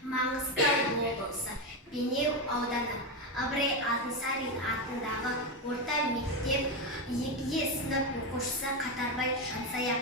Маңғыстау облысы, Бейнеу ауданы, Ыбырай Алтынсарин атындағы орта мектеп 2 сынып оқушысы Қатарбай Жансаяқ.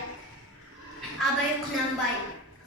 Абай Құнанбай: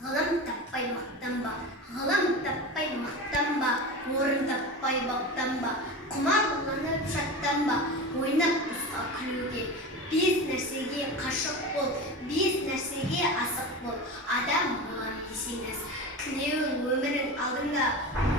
ғылым таппай мақтанба, ғылым таппай мақтанба, орын таппай баптанба, құмар болғанып шаттанба, ойнап босқа күлуге. 5 нәрсеге қашық бол, 5 нәрсеге асық бол. Адам болам десеңіз, тілеуің өмірің алдыңда,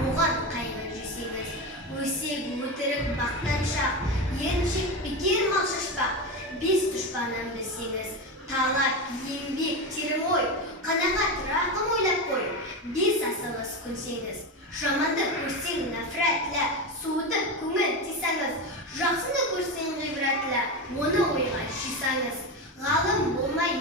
оған қайғы жесеңіз. Өсек өтірік бақтаншақ, еріншек бекер мал шашпақ. 5 дұшпанын білсеңіз, талап, еңбек, терім ой, қанағат, рақым ойлап қой. 5 асығыс көнсеңіз, жаманды көрсең нафратлә, суытып көңіл тисаңыз, жақсыны көрсең ғибратлә, оны ойға жисаңыз. Ғалым болмай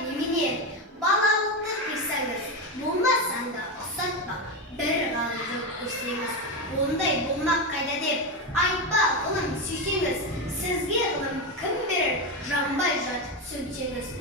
немене, балалықты қисаңыз, болмасан да ұқсатпа, бір ғалымды көрсеңіз. Ондай болмақ қайда деп, айтпа ғылым сүйсеңіз, сізге ғылым кім берер, жанбай жатып сөйтсеңіз.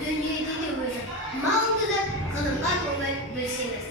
Дүниеде де өзі мал күзі, ғылымға көңіл бөлсеңіз.